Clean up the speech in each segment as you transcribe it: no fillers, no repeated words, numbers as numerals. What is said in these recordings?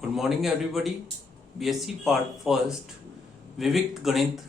Good morning everybody. BSc part first विविक्त गणित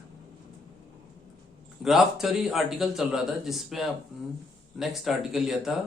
graph theory article चल रहा था, जिसमें नेक्स्ट आर्टिकल लिया था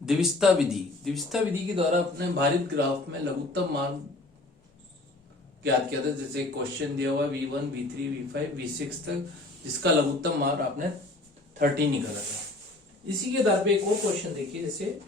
द्विस्ता विधि। द्विस्ता विधि के द्वारा अपने भारित ग्राफ में लघुत्तम मान ज्ञात किया था। जैसे क्वेश्चन दिया हुआ V1, V3, V5, V6 तक, जिसका लघुत्तम मान आपने 30 निकाला था। इसी के आधार पे एक और क्वेश्चन देखिए। जैसे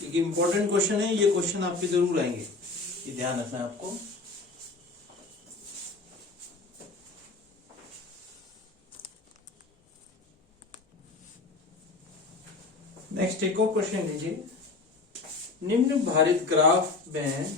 एक इंपॉर्टेंट क्वेश्चन है, ये क्वेश्चन आपके जरूर आएंगे, ये ध्यान रखना है आपको। नेक्स्ट एक और क्वेश्चन लीजिए। निम्न भारित ग्राफ में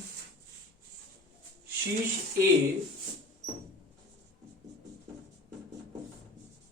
शीर्ष ए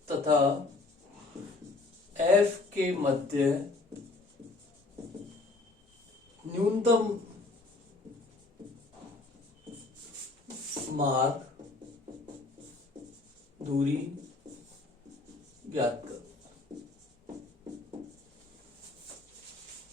तथा एफ के मध्य न्यूनतम मार्ग दूरी ज्ञात कर।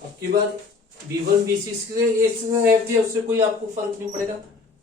अब की बार V1, V6 से एफ दिया, उससे कोई आपको फर्क नहीं पड़ेगा।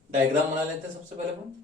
डायग्राम बना लेते हैं सबसे पहले हम।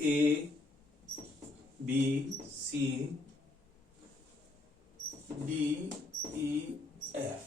A B C D E F,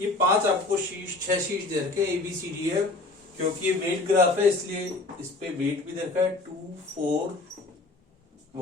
ये पांच आपको छह शीर्ष दे रखे A B C D F। क्योंकि ये वेट ग्राफ है, इसलिए इस पे वेट भी दे रखा है 2, 4,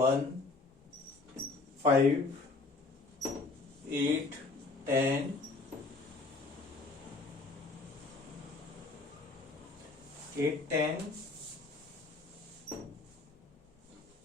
1, 5, 8, 10, 8, 10,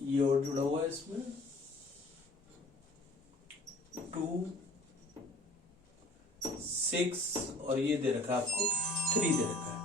ये और जुड़ा हुआ है इसमें 2, 6 और ये दे रखा है आपको 3 दे रखा है।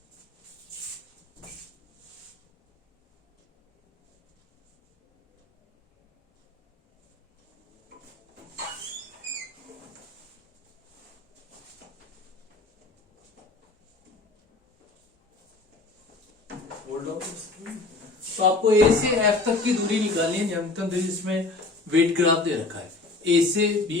तो आपको ए से एफ तक की दूरी निकालनी है, न्यूनतम दूरी, जिसमें वेट ग्राफ दे रखा है। ए से बी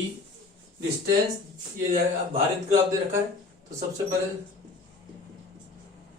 डिस्टेंस, ये भारित ग्राफ दे रखा है। तो सबसे पहले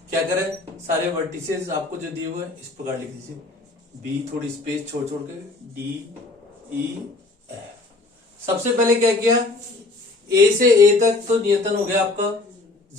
क्या करें, सारे वर्टिसेस आपको जो दिए हुए हैं इस प्रकार लिख दीजिए। बी थोड़ी स्पेस छोड़ छोड़ के डी ई एफ। सबसे पहले क्या किया, ए से ए तक तो न्यूनतम हो गया आपका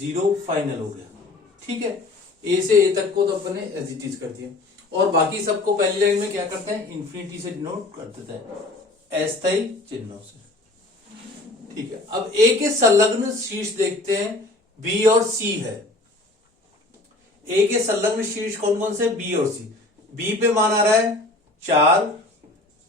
0, फाइनल हो गया। ठीक है, ए से ए तक को तो अपने एज इट इज कर दिया, और बाकी सबको पहली लाइन में क्या करते हैं, इन्फिनिटी से डिनोट कर देते हैं, अस्थायी चिन्हों से। ठीक है, अब ए के संलग्न शीर्ष देखते हैं, बी और सी है। ए के संलग्न शीर्ष कौन कौन से, बी और सी। बी पे मान आ रहा है 4,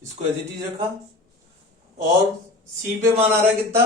इसको एज इट इज रखा, और सी पे मान आ रहा है कितना,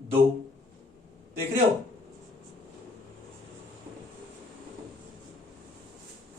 2। देख रहे हो,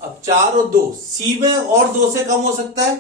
अब 4 और 2, सी में और 2 से कम हो सकता है।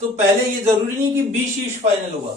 तो पहले ये जरूरी नहीं कि बी शीर्ष फाइनल होगा,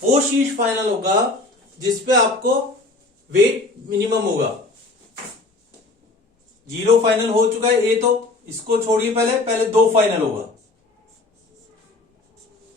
वो शीर्ष फाइनल होगा जिसपे आपको वेट मिनिमम होगा। 0 फाइनल हो चुका है ए, तो इसको छोड़िए, पहले 2 फाइनल होगा।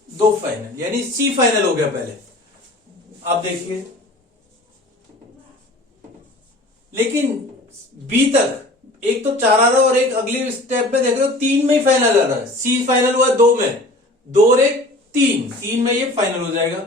2 फाइनल यानी सी फाइनल हो गया पहले। अब देखिए, लेकिन बी तक एक तो 4 आ रहा है, और एक अगली स्टेप में देख रहे हो 3 में ही फाइनल आ रहा है। सी फाइनल हुआ 2 में, 2 और 1 3 में ये फाइनल हो जाएगा।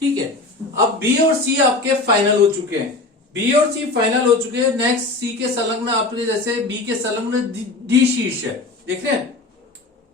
ठीक है, अब बी और सी आपके फाइनल हो चुके हैं। बी और सी फाइनल हो चुके हैं। नेक्स्ट सी के संलग्न आपने, जैसे बी के संलग्न डी शीर्ष है, देख रहे हैं,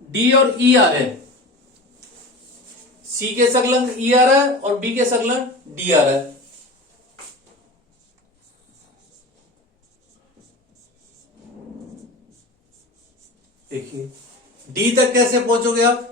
डी और ई आ रहे हैं। सी के संलग्न ई आ रहा है और बी के संलग्न डी आ रहा है। देखिए डी तक कैसे पहुंचोगे आप,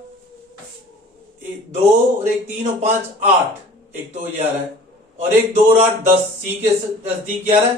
2 और 1 3 और 5 8, एक तो ये आ रहा है, और एक 2 और 8 10, सी के नजदीक क्या आ रहा है,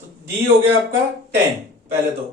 तो डी हो गया आपका 10। पहले तो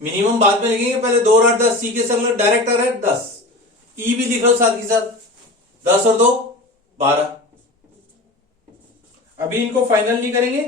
मिनिमम बाद में लिखेंगे, पहले 2 और 8 10, सी के संग डायरेक्ट आ रहा है 10। ई भी लिख लो साथ के साथ, 10 और 2 12। अभी इनको फाइनल नहीं करेंगे,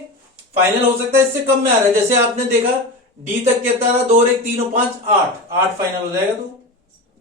फाइनल हो सकता है इससे कम में आ रहा है, जैसे आपने देखा डी तक कितना रहा, 2 और 1 3 और 5 8, 8 फाइनल हो जाएगा, तो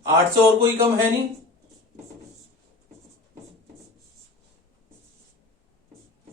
8 से और कोई कम है नहीं।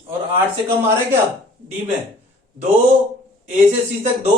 और 8 से कम आ रहा है क्या डी में, 2 ए से सी तक 2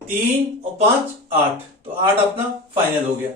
3 और 5 8, तो 8 अपना फाइनल हो गया।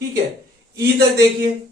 ठीक है, ई तक देखिए,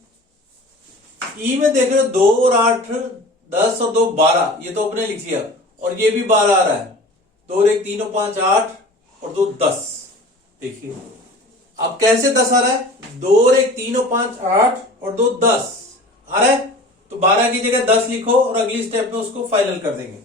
ई में देख रहे हो 2 और 8 10 और 2 12, ये तो अपने लिख लिया, और ये भी 12 आ रहा है, 2 और 1 3 और 5 8 और 2 10। देखिए अब कैसे 10 आ रहा है, 2 और 1 3 और 5 8 और 2 10 आ रहा है, तो 12 की जगह 10 लिखो और अगली स्टेप में उसको फाइनल कर देंगे।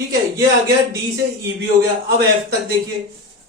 ठीक है, ये आ गया डी से ई भी हो गया। अब एफ तक देखिए,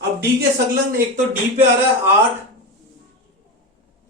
अब डी के संलग्न एक तो डी पे आ रहा है 8,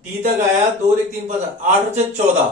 डी तक आया 2 और 1 3 5 8 और 6 14,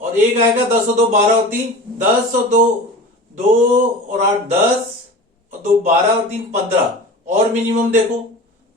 और एक आएगा 10 और 2 12 और 3 10 और 2 2 और 8 10 और 2 12 और 3 15, और मिनिमम देखो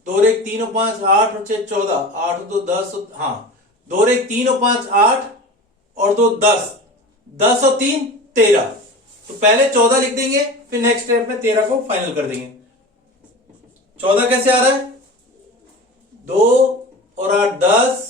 2 और 1 3 और 5 8 और 6 14, 8 और 2 10 और हाँ 2 और 1 3 और 5 8 और 2 10, 10 और 3 13, तो पहले 14 लिख देंगे, फिर नेक्स्ट स्टेप में 13 को फाइनल कर देंगे। 14 कैसे आ रहा है, 2 और 8 10,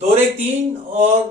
2 और 1 3 और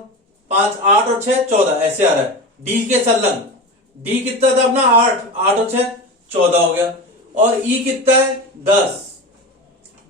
5 8 और 6 14, ऐसे आ रहा है डी के संलग्न। डी कितना था अपना 8, 8 और 6 14 हो गया, और ई कितना है 10,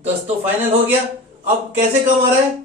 10 तो फाइनल हो गया। अब कैसे कम आ रहा है,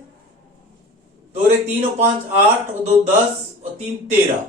2 और 1 3 और 5 8 और 2 10 और 3 13,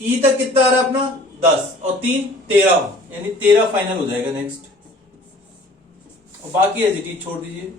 ई तक कितना आ रहा है अपना 10 और 3 13, यानी 13 फाइनल हो जाएगा नेक्स्ट, और बाकी एज इट इज छोड़ दीजिए।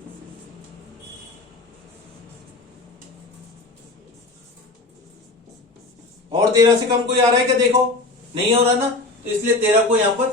और 13 से कम कोई आ रहा है क्या, देखो नहीं हो रहा ना, तो इसलिए 13 को यहां पर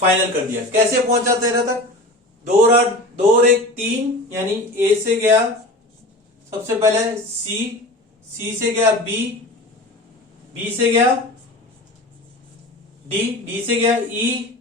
फाइनल कर दिया। कैसे पहुंचा 13 तक, 2 और 1 3, यानी ए से गया सबसे पहले सी, सी से गया बी, बी से गया डी, डी से गया ई,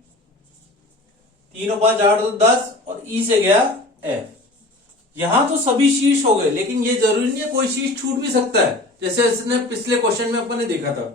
3 और 5 8 और 10, और ई से गया एफ। यहां तो सभी शीर्ष हो गए, लेकिन ये जरूरी नहीं है, कोई शीर्ष छूट भी सकता है, जैसे इसने पिछले क्वेश्चन में अपन ने देखा था,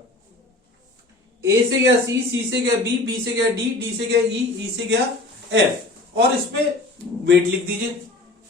ए से गया सी, सी से गया बी, बी से गया डी, डी से गया ई से गया एफ, और इस पे वेट लिख दीजिए।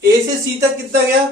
ए से सी तक कितना गया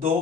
2,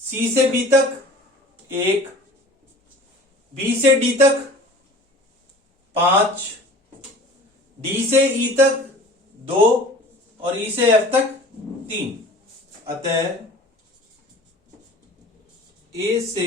सी से बी तक 1, बी से डी तक 5, डी से ई तक 2, और ई से एफ तक 3। अतः ए से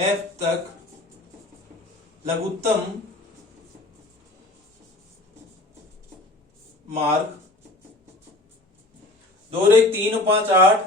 एफ तक लघुत्तम मार्ग 2 और 1 3 और 5 8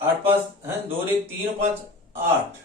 8 5 है, 2 और 1 3 और 5 8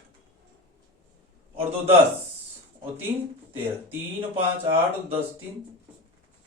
और 2 10 और 3 13, 3 और 5 8 और 10 3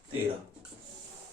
13,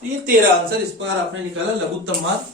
तो ये 13 आंसर इस बार आपने निकाला लघुत्तम मार्ग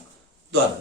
द्वारा।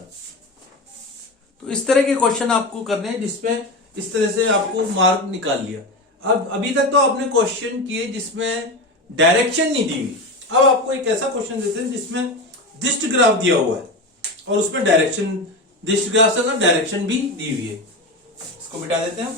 तो इस तरह के क्वेश्चन आपको करने हैं जिसमें इस तरह से आपको मार्क निकाल लिया। अब अभी तक तो आपने क्वेश्चन किए जिसमें डायरेक्शन नहीं दी हुई, अब आपको एक ऐसा क्वेश्चन देते हैं जिसमें दिष्ट ग्राफ दिया हुआ है और उसमें डायरेक्शन, दिष्ट ग्राफ से डायरेक्शन भी दी हुई है। इसको मिटा देते हैं,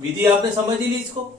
विधि आपने समझ ही ली इसको।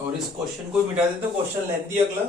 और इस क्वेश्चन को मिटा देते, क्वेश्चन लेंथी अगला।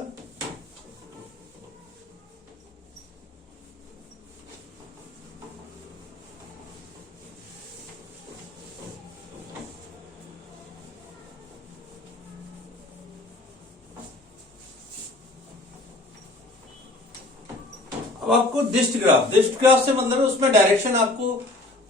अब आपको डिस्ट ग्राफ से मतलब है उसमें डायरेक्शन आपको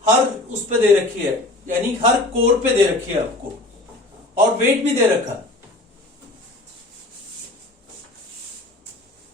हर उस पे दे रखी है, यानी हर कोर पे दे रखी है आपको, और वेट भी दे रखा।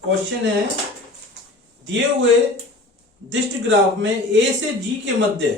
क्वेश्चन है दिए हुए डिस्ट ग्राफ में ए से जी के मध्य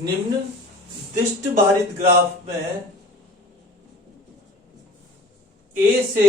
निम्न डिस्ट भारित ग्राफ में ए से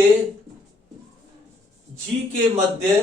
जी के मध्य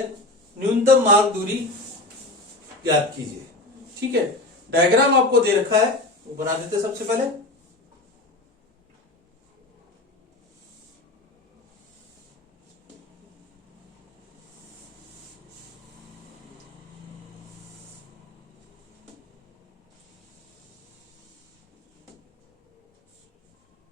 न्यूनतम मार्ग दूरी ज्ञात कीजिए। ठीक है, डायग्राम आपको दे रखा है, वो बना देते हैं सबसे पहले।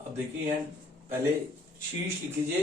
अब देखिए यहां पहले शीर्ष लिख लीजिए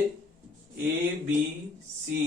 A B C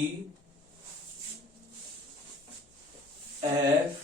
F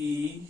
E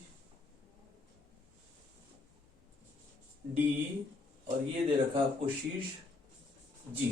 D और ये दे रखा आपको शीर्ष जी।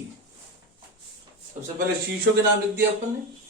सबसे पहले शीर्षों के नाम लिख दिया अपन ने।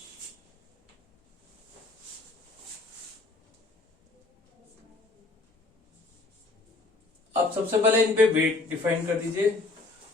अब सबसे पहले इन पे वेट डिफाइन कर दीजिए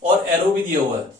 और एरो भी दिया हुआ है।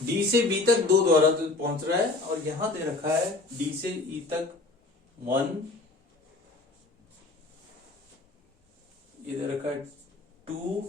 डी से बी तक दो द्वारा पहुंच रहा है और यहां दे रखा है डी से ई तक 1, ये दे रखा है 2,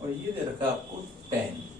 और ये दे रखा है आपको 10।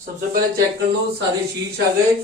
सबसे पहले चेक कर लो, सारे शीर्ष आ गए,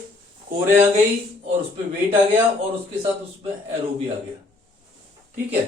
कोरे आ गई और उस पर वेट आ गया और उसके साथ उसमें एरो भी आ गया। ठीक है,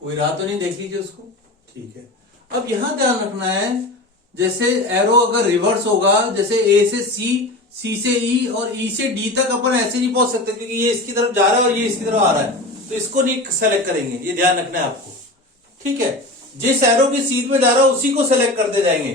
कोई राह तो नहीं, देख लीजिए उसको। ठीक है, अब यहां ध्यान रखना है, जैसे एरो अगर रिवर्स होगा, जैसे ए से सी, सी से ई और ई से डी तक अपन ऐसे नहीं पहुंच सकते क्योंकि ये इसकी तरफ जा रहा है और ये इसकी तरफ आ रहा है, तो इसको नहीं सेलेक्ट करेंगे, ये ध्यान रखना है आपको। ठीक है, जिस एरो की सीध में जा रहा है उसी को सेलेक्ट करते जाएंगे।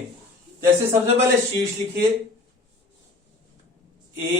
जैसे सबसे पहले शीर्ष लिखिए A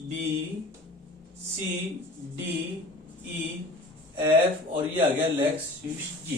B C D E F और ये आ गया लेग्स शीर्ष जी।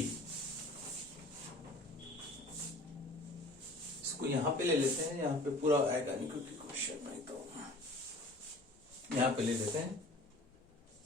इसको यहां पे ले लेते हैं, यहां पे पूरा आएगा नहीं क्योंकि क्वेश्चन नहीं, तो यहां पे ले लेते हैं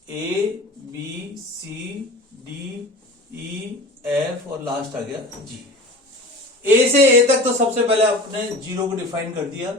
A B C D E F और लास्ट आ गया जी। ए से ए तक तो सबसे पहले आपने जीरो को डिफाइन कर दिया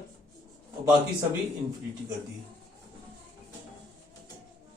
और बाकी सभी इंफिनिटी कर दिए।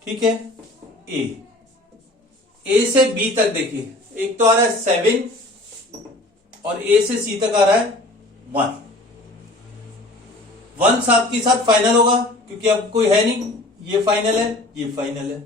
ठीक है, ए से बी तक देखिए, एक तो आ रहा है 7 और ए से सी तक आ रहा है 1। 1 साथ के साथ फाइनल होगा क्योंकि अब कोई है नहीं, ये फाइनल है, ये फाइनल है।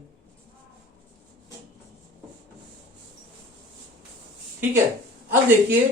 ठीक है, अब देखिए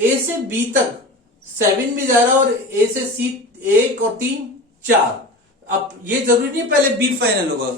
ए से बी तक 7 भी जा रहा है और ए से सी 1 और 3 4। अब ये जरूरी नहीं पहले बी फाइनल होगा,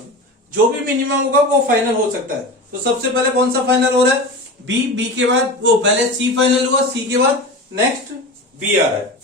जो भी मिनिमम होगा वो फाइनल हो सकता है। तो सबसे पहले कौन सा फाइनल हो रहा है? बी, बी के बाद वो पहले सी फाइनल होगा, सी के बाद नेक्स्ट बी आ रहा है,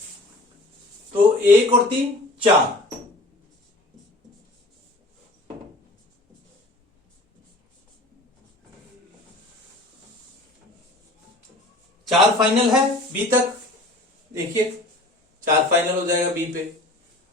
तो 1 और 3 4। 4 फाइनल है बी तक, देखिए 4 फाइनल हो जाएगा बी पे।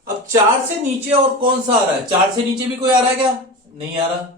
अब 4 से नीचे और कौन सा आ रहा है? 4 से नीचे भी कोई आ रहा है क्या? नहीं आ रहा।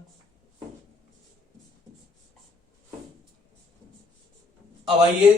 अब आइए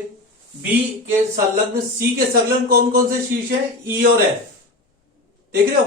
बी के संलग्न, सी के संलग्न कौन कौन से शीर्ष है? ई और एफ, देख रहे हो?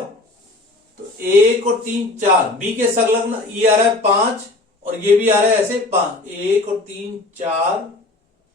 तो 1 और 3 4, बी के संलग्न ई आ रहा है 5 और ये भी आ रहा है ऐसे 5, 1 और 3 4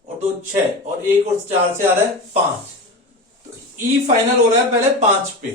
और 2 6 और 1 और 4 से आ रहा है 5। तो ई फाइनल हो रहा है पहले 5 पे।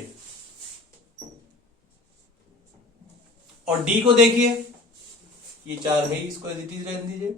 और डी को देखिए, ये 4 है, इसको एज इट इज रहने दीजिए।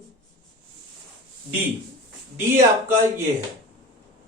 डी आपका ये है,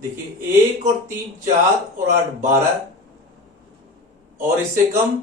देखिए 1 और 3 4 और 8 12 और इससे कम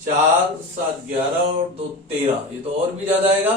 4 7 11 और 2 13, ये तो और भी ज्यादा आएगा।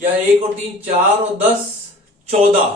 या 1 और 3 4 और 10 14।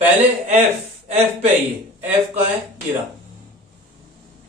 पहले एफ पे आइए, एफ का है ये रहा।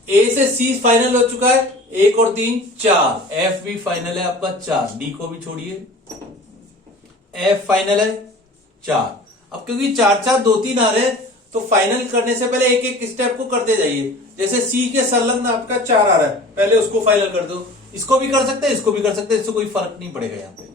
ए से सी फाइनल हो चुका है, 1 और 3 4, एफ भी फाइनल है आपका 4। डी को भी छोड़िए, एफ फाइनल है 4। अब क्योंकि 4 4 2 3 आ रहे हैं तो फाइनल करने से पहले एक एक स्टेप को करते जाइए। जैसे सी के संलग्न आपका 4 आ रहा है, पहले उसको फाइनल कर दो। इसको भी कर सकते हैं, इसको भी कर सकते हैं, इससे कोई फर्क नहीं पड़ेगा यहां पे।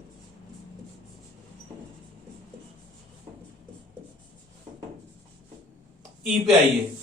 ई पे आइए,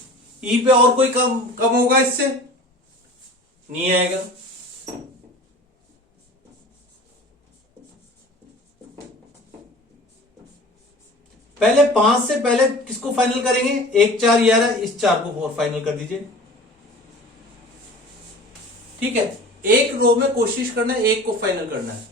ई पे और कोई कम कम होगा इससे? नहीं आएगा। पहले 5 से पहले किसको फाइनल करेंगे? 1 4 11, इस 4 को 4 फाइनल कर दीजिए, ठीक है। एक रो में कोशिश करना है, एक को फाइनल करना है।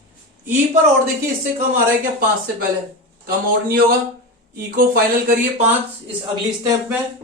ई पर और देखिए इससे कम आ रहा है क्या? 5 से पहले कम और नहीं होगा। ई को फाइनल करिए 5 इस अगली स्टेप में।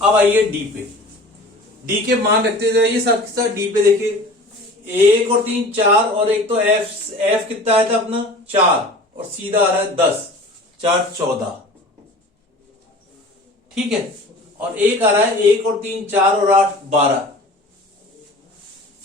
अब आइए डी पे, डी के मान रखते जाइए साथ के साथ। डी पे देखिए 1 और 3 4 और एक तो एफ कितना आया था अपना 4 और सीधा आ रहा है 10, 4 14, ठीक है। और एक आ रहा है 1 और 3 4 और 8 12,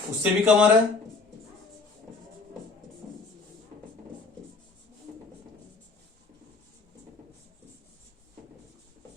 उससे भी कम आ रहा है।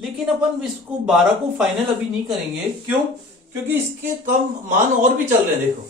लेकिन अपन इसको 12 को फाइनल अभी नहीं करेंगे, क्यों? क्योंकि इसके कम मान और भी चल रहे हैं। देखो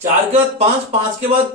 4 के बाद 5, 5 के बाद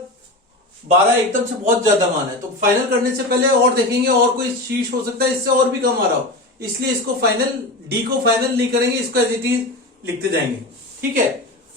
12, एकदम से बहुत ज्यादा मान है। तो फाइनल करने से पहले और देखेंगे और कोई शीर्ष हो सकता है इससे और भी कम आ रहा हो, इसलिए इसको फाइनल, डी को फाइनल नहीं करेंगे, इसको एज इट इज लिखते जाएंगे, ठीक है।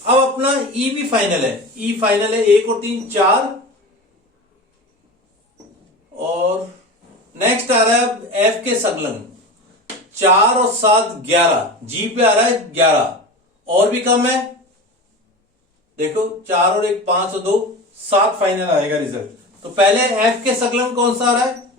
अब अपना ई भी फाइनल है, ई फाइनल है 1 और 3 4 और नेक्स्ट आ रहा है एफ के संलग्न 4 और 7 11, जी पे आ रहा है 11 और भी कम है। देखो 4 और 1 5 और 2 7 फाइनल आएगा रिजल्ट। तो पहले एफ के संलग्न कौन सा आ रहा है?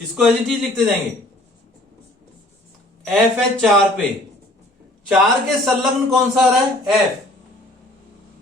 इसको एज इट इज लिखते जाएंगे। एफ है 4 पे, 4 के संलग्न कौन सा आ रहा है? एफ,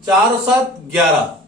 4 और 7 11।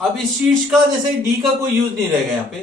अब इस शीर्ष का जैसे डी का कोई यूज नहीं रहेगा यहां पे,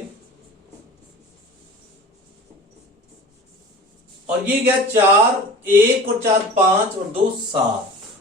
और ये गया 4 1 और 4 5 और 2 7।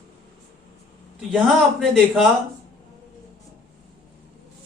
तो यहां आपने देखा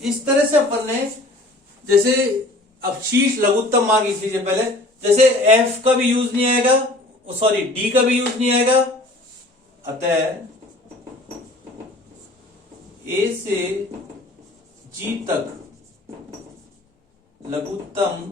इस तरह से अपन ने, जैसे अब शीर्ष लघुत्तम मार्ग लिख लीजिए पहले। जैसे एफ का भी यूज नहीं आएगा, सॉरी डी का भी यूज नहीं आएगा, अतः ए से जी तक लघुत्तम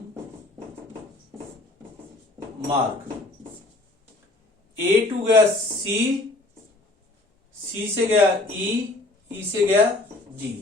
मार्ग, ए टू गया सी, सी से गया ई से गया जी।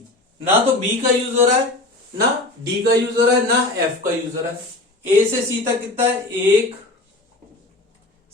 ना तो बी का यूज हो रहा है, ना डी का यूज हो रहा है, ना एफ का यूज हो रहा है। ए से सी तक कितना है? 1,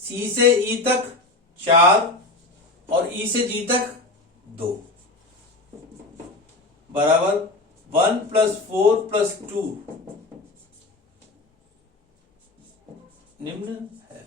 सी से ई तक 4 और ई से जी तक 2 बराबर 1 + 4 + 2 निम्न है।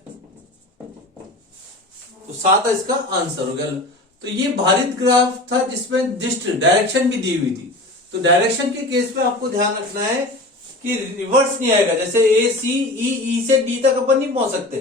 तो 7 इसका आंसर हो गया। तो ये भारित ग्राफ था जिसमें डिस्टेंस डायरेक्शन भी दी हुई थी। तो डायरेक्शन के केस में आपको ध्यान रखना है कि रिवर्स नहीं आएगा। जैसे ए सी ई से डी तक अपन नहीं पहुंच सकते,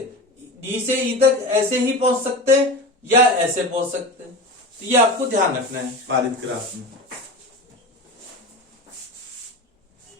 डी से ई तक ऐसे ही पहुंच सकते हैं या ऐसे पहुंच सकते हैं। तो ये आपको ध्यान रखना है भारित ग्राफ में।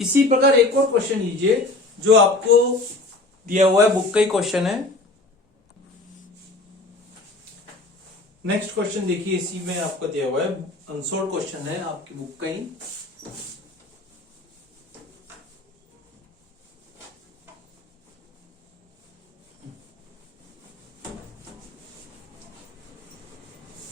इसी प्रकार एक और क्वेश्चन लीजिए जो आपको दिया हुआ है, बुक का ही क्वेश्चन है। नेक्स्ट क्वेश्चन देखिए, इसी में आपका दिया हुआ है, अनसोल्ड क्वेश्चन है आपकी बुक का ही।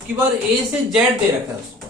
की बार ए से जेड दे रखा है उसको,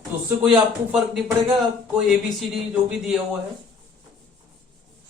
तो उससे कोई आपको फर्क नहीं पड़ेगा। आपको एबीसीडी जो भी दिया हुआ है,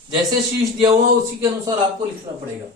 जैसे शीर्ष दिया हुआ है उसी के अनुसार आपको लिखना पड़ेगा।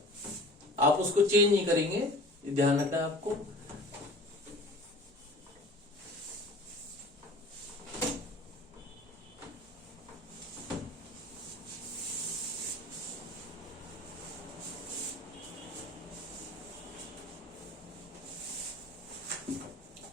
आप उसको चेंज नहीं करेंगे, ध्यान रखना है आपको।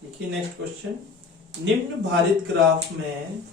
देखिए नेक्स्ट क्वेश्चन, निम्न भारित ग्राफ में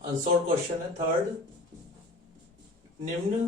अनसॉल्व्ड क्वेश्चन है थर्ड। निम्न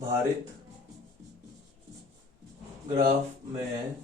भारित ग्राफ में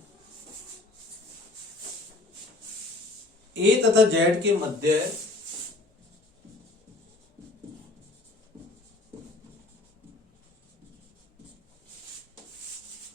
ए तथा जेड के मध्य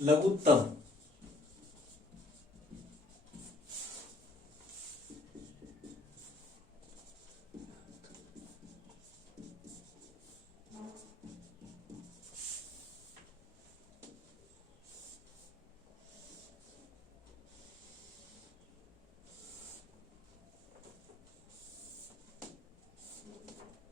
लघुत्तम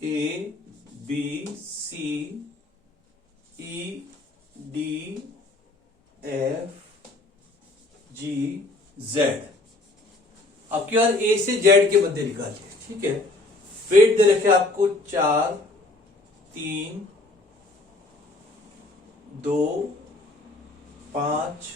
A B C E D F G Z. आपके बार ए से जेड के मध्य निकालिए, ठीक है। वेट दे रखे आपको 4 3 2 5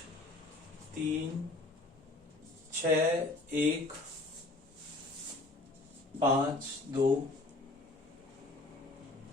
3 6 1 5 2,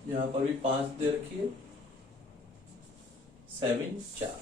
यहां पर भी 5 दे रखिए, 7 4।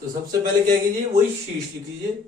तो सबसे पहले क्या कीजिए, वही शीर्ष लिख लीजिए,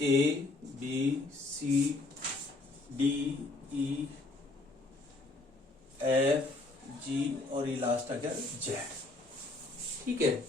A B C D E F G और ये लास्ट आ गया जेड, ठीक है।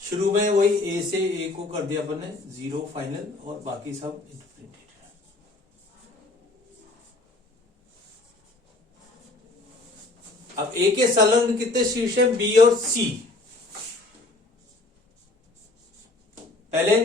शुरू में वही ए से ए को कर दिया अपन ने 0 फाइनल, और बाकी सब इंटरप्रिटेड। अब ए के संलग्न कितने शीर्ष है, बी और सी। पहले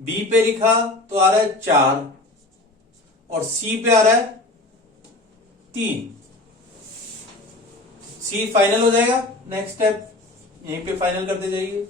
बी पे लिखा तो आ रहा है 4 और सी पे आ रहा है 3। सी फाइनल हो जाएगा, नेक्स्ट स्टेप यहीं पे फाइनल करते जाइए,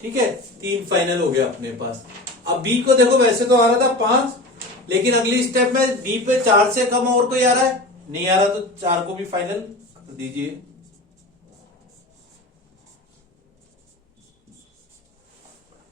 ठीक है। 3 फाइनल हो गया अपने पास। अब बी को देखो, वैसे तो आ रहा था 5, लेकिन अगली स्टेप में बी पे 4 से कम और कोई आ रहा है, नहीं आ रहा, तो 4 को भी फाइनल कर दीजिए।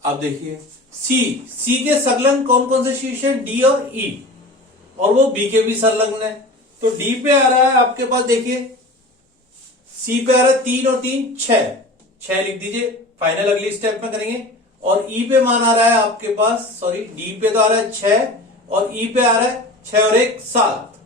अब देखिए सी के संलग्न कौन कौन से शीर्ष है, डी और ई, और वो बी के भी संलग्न है। तो डी पे आ रहा है आपके पास, देखिए सी पे आ रहा है 3 और 3 6 लिख दीजिए, फाइनल अगली स्टेप में करेंगे। और ई पे मान आ रहा है आपके पास, सॉरी डी पे तो आ रहा है 6 और ई पे आ रहा है 6 और 1 7,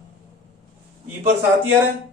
ई पर 7 ही आ रहा है।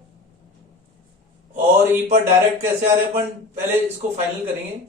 और ई पर डायरेक्ट कैसे आ रहे हैं अपन, पहले इसको फाइनल करेंगे।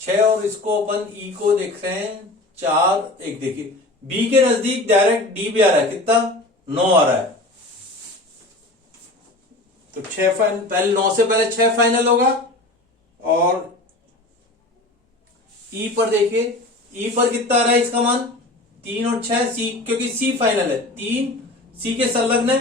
6 और इसको अपन ई को देख रहे हैं 4 1, देखिए बी के नजदीक डायरेक्ट डी भी आ रहा है, कितना 9 आ रहा है। तो 6 फाइनल, पहले 9 से पहले 6 फाइनल होगा, और ई पर देखिए, ई पर कितना आ रहा है इसका मान 3 और 6, सी क्योंकि सी फाइनल है, 3 सी के संलग्न है,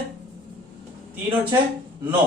3 और 6 9।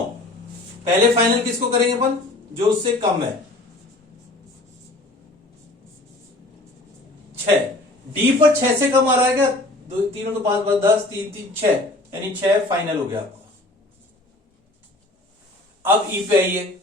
पहले फाइनल किसको करेंगे अपन, जो उससे कम है 6। डी पर 6 से कम आ रहा है क्या, 2 3 और 2 5 10, 3 3 6, यानी 6 फाइनल हो गया आपका। अब ई पे आइए,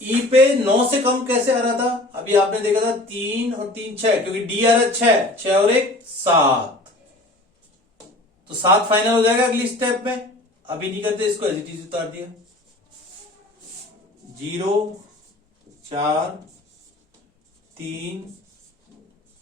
ई पे 9 से कम कैसे आ रहा था, अभी आपने देखा था 3 और 3 6, क्योंकि डी आ रहा है 6, 6 और 1 7, तो 7 फाइनल हो जाएगा अगली स्टेप में। अभी नहीं करते इसको, एज इट इज उतार दिया, 0 4 3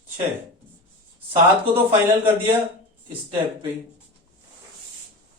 6, 7 को तो फाइनल कर दिया स्टेप पे।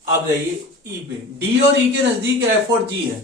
अब जाइए ई पे, डी और ई के नजदीक एफ और जी है,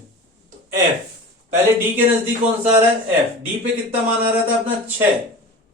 तो एफ पहले डी के नजदीक कौन सा आ रहा है, एफ। डी पे कितना मान आ रहा था अपना 6,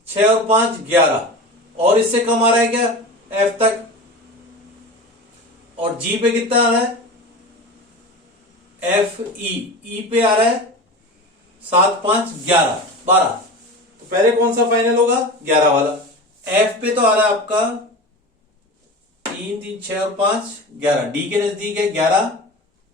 6 और 5 11, और इससे कम आ रहा है क्या एफ तक। और जी पे कितना आ रहा है, एफ ई पे आ रहा है 7 5 11 12, तो पहले कौन सा फाइनल होगा, 11 वाला। एफ पे तो आ रहा है आपका 3 3 6 और 5 11, डी के नजदीक है 11,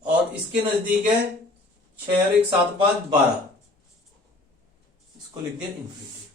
और इसके नजदीक है 6 और 1 7 5 12, इसको लिख दिया इन्फिनिटी।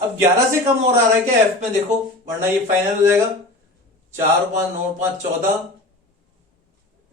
अब 11 से कम और आ रहा है क्या एफ में, देखो, वरना ये फाइनल हो जाएगा। 4 5 9 5 14,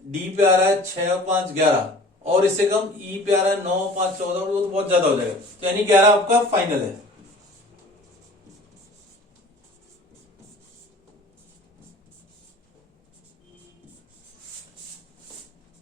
डी पे आ रहा है 6 और 5 11, और इससे कम ई पे आ रहा है 9 5 14, और वो तो बहुत ज्यादा हो जाएगा, तो यानी 11 आपका फाइनल है।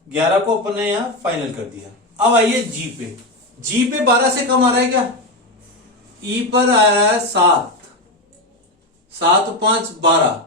ग्यारह को अपन ने यहां फाइनल कर दिया। अब आइए जी पे, जी पे 12 से कम आ रहा है क्या, ई पर आ रहा है 7, 7 5 12,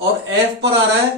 और एफ पर आ रहा है,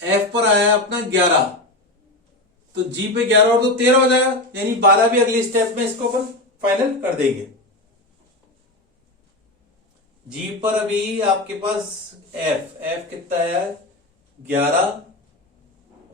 एफ पर आया अपना 11, तो जी पे 11 और 2 13 हो जाएगा, यानी 12 भी अगली स्टेप में इसको अपन फाइनल कर देंगे। जी पर अभी आपके पास एफ, एफ कितना है 11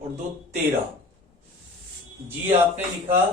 और 2 13, जी आपने लिखा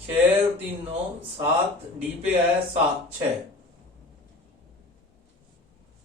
6 और 3 9 7, डी पे आया 7 6,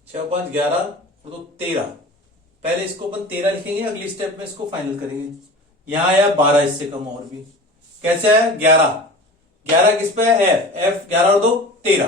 6 5 11 और 2 13, पहले इसको अपन 13 लिखेंगे, अगली स्टेप में इसको फाइनल करेंगे। यहां आया 12, इससे कम और भी कैसे है 11, 11 किस पे है एफ, एफ 11 और 2 13,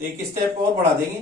तो एक स्टेप और बढ़ा देंगे,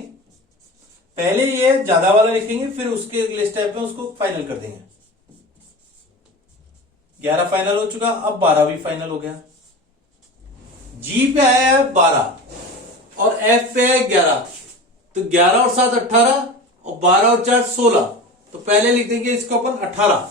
पहले ये ज्यादा वाला लिखेंगे, फिर उसके अगले स्टेप में उसको फाइनल कर देंगे। 11 फाइनल हो चुका, अब 12 भी फाइनल हो गया। जी पे आया है 12 और एफ पे है 11, तो 11 और 7 18, और 12 और 4 16, तो पहले लिख देंगे इसको अपन 18,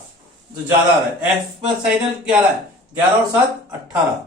जो ज्यादा आ रहा है, एफ पर फाइनल 11 है, 11 और 7 18,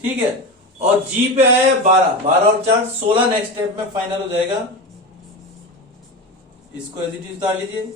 ठीक है। और जी पे आया है 12, 12 और 4 16, नेक्स्ट स्टेप में फाइनल हो जाएगा, इसको एज इट इज उतार लीजिए।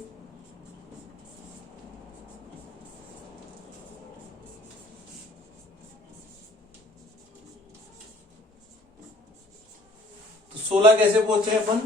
तो 16 कैसे पहुंचे अपन,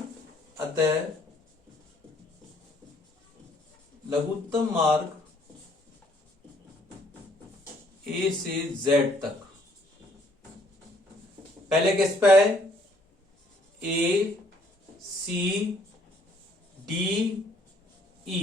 अतः लघुत्तम मार्ग ए से जेड तक, पहले किस पे है ए सी डी ई,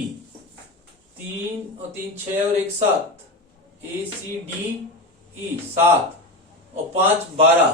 3 और 3 6 और 1 7, ए सी डी ई 7, और 5 12,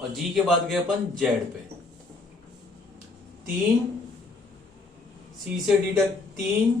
और जी के बाद गए अपन जेड पे, 3 सी से डी तक 3,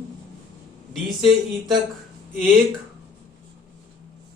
डी से ई तक 1,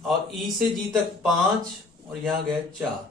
और ई से जी तक 5, और यहां गए 4,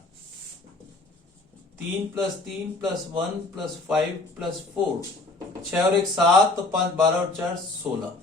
3 + 3 + 1 + 5 + 4, 6 और 1 7, तो 5 12 और 4 16,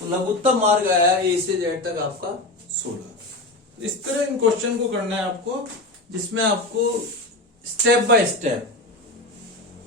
तो लघुत्तम मार्ग आया ए से जेड तक आपका 16। इस तरह इन क्वेश्चन को करना है आपको, जिसमें आपको स्टेप बाय स्टेप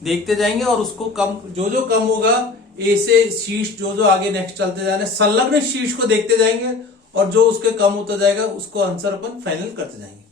देखते जाएंगे, और उसको कम जो कम होगा ए से शीर्ष जो आगे नेक्स्ट चलते जाने, संलग्न शीर्ष को देखते जाएंगे, और जो उसके कम होता जाएगा उसको आंसर अपन फाइनल करते जाएंगे।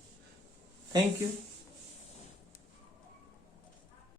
Thank you.